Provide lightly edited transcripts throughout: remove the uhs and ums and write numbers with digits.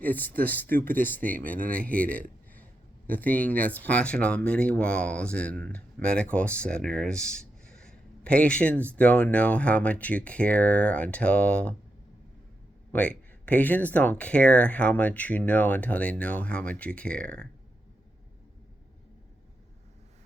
It's the stupidest statement, and I hate it. The thing that's plastered on many walls in medical centers. Patients don't know how much you care until. Wait. Patients don't care how much you know until they know how much you care.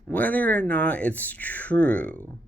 Whether or not it's true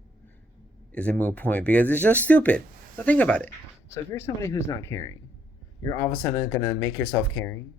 is a moot point because it's just stupid. So think about it. So if you're somebody who's not caring, you're all of a sudden going to make yourself caring,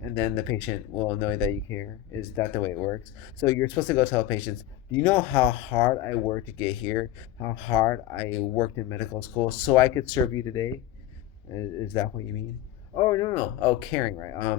and then the patient will know that you care. Is that the way it works? So you're supposed to go tell patients, do you know how hard I worked to get here? How hard I worked in medical school so I could serve you today? Is that what you mean? Oh, no, no. Oh, caring, right?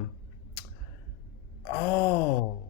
Oh,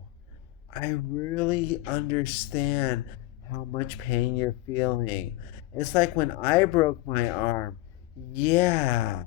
I really understand how much pain you're feeling. It's like when I broke my arm. Yeah,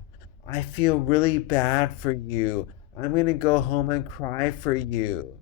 I feel really bad for you. I'm gonna go home and cry for you.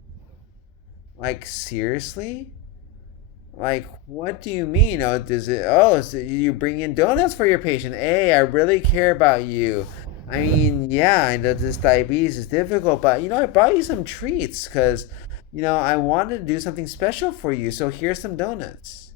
Like, seriously? Like, what do you mean? Oh, does it? Oh, so you bring in donuts for your patient? Hey, I really care about you. I mean, yeah, I know this diabetes is difficult, but I brought you some treats because, I wanted to do something special for you. So here's some donuts,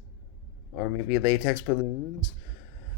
or maybe latex balloons,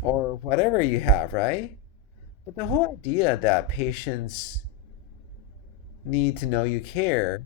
or whatever you have, right? But the whole idea that patients need to know you care.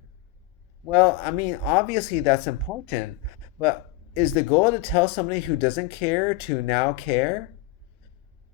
Well, I mean, obviously that's important, but is the goal to tell somebody who doesn't care to now care?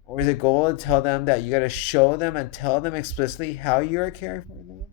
Or is the goal to tell them that you got to show them and tell them explicitly how you're caring for them?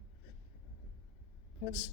Because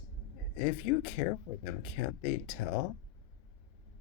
if you care for them, can't they tell?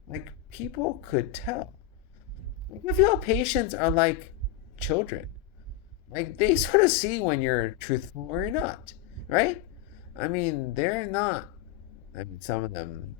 Like, people could tell. Like, I feel patients are like children. Like, they sort of see when you're truthful or you're not, right? I mean, they're not. I mean, some of them,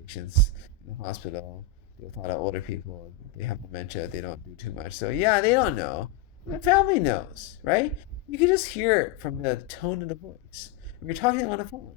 patients in the hospital, with a lot of older people, they have dementia, they don't do too much. So, yeah, they don't know. The family knows, right? You can just hear it from the tone of the voice. When you're talking on the phone.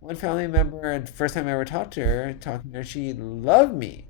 One family member, the first time I ever talking to her, she loved me.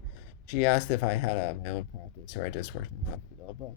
She asked if I had my own practice or I just worked in the hospital. But,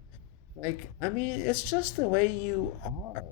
like, I mean, it's just the way you are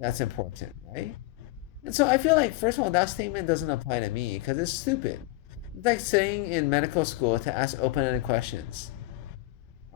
that's important, right? And so I feel like, first of all, that statement doesn't apply to me because it's stupid. It's like saying in medical school to ask open-ended questions.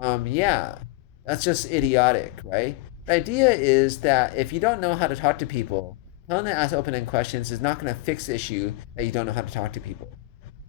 Yeah, that's just idiotic, right? The idea is that if you don't know how to talk to people, telling them to ask open-ended questions is not going to fix the issue that you don't know how to talk to people.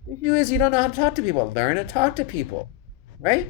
The issue is you don't know how to talk to people. Learn to talk to people, right?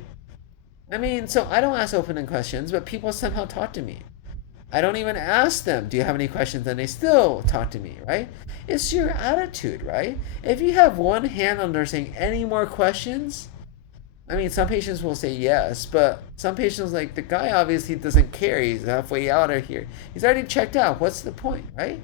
I mean, so I don't ask open-ended questions, but people somehow talk to me. I don't even ask them, do you have any questions? And they still talk to me, right? It's your attitude, right? If you have one hand on there saying any more questions, I mean, some patients will say yes, but some patients, like the guy obviously doesn't care. He's halfway out of here. He's already checked out. What's the point, right?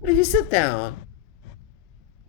But if you sit down,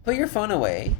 put your phone away,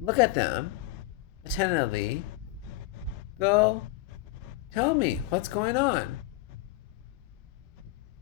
look at them attentively, go, tell me what's going on.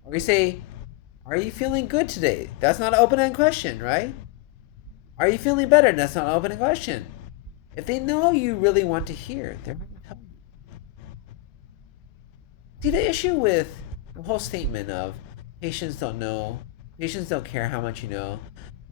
Or you say, are you feeling good today? That's not an open end question, right? Are you feeling better? That's not an open question. If they know you really want to hear, they're going to tell you. See, the issue with the whole statement of patients don't know, patients don't care how much you know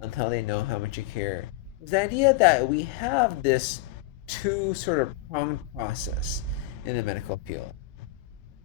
until they know how much you care is the idea that we have this two sort of pronged process in the medical field.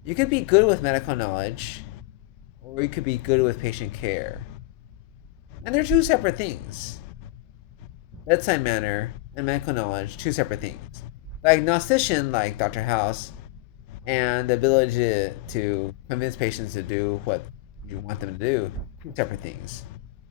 You could be good with medical knowledge, or you could be good with patient care. And they're two separate things. Bedside manner and medical knowledge, two separate things. Diagnostician, like Dr. House, and the ability to convince patients to do what you want them to do, two separate things.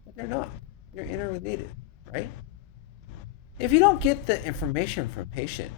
But they're not. They're interrelated, right? If you don't get the information from patient,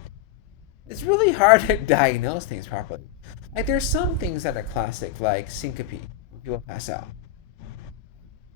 it's really hard to diagnose things properly. Like there's some things that are classic, like syncope, when people pass out.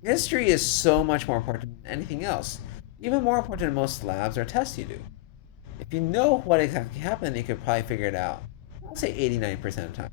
History is so much more important than anything else. Even more important than most labs or tests you do. If you know what exactly happened, you could probably figure it out. I'll say 89% of the time.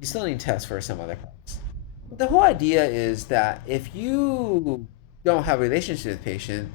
You still need tests for some other parts. But the whole idea is that if you don't have a relationship with the patient,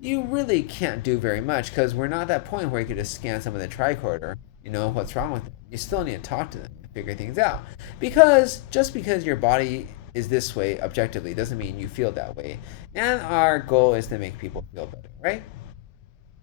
you really can't do very much because we're not at that point where you could just scan some of the tricorder you know what's wrong with them. You still need to talk to them and figure things out. Because just because your body is this way objectively doesn't mean you feel that way. And our goal is to make people feel better, right?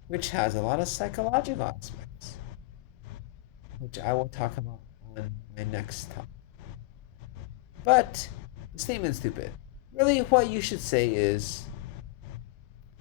Which has a lot of psychological aspects, which I will talk about on my next talk. But the statement's stupid. Really, what you should say is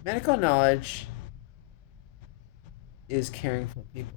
medical knowledge is caring for people.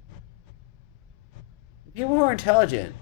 The people who are intelligent,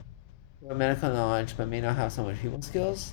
who have medical knowledge but may not have so much people skills,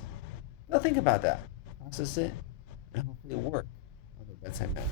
they'll think about that, process it, and hopefully work on the bedside manner.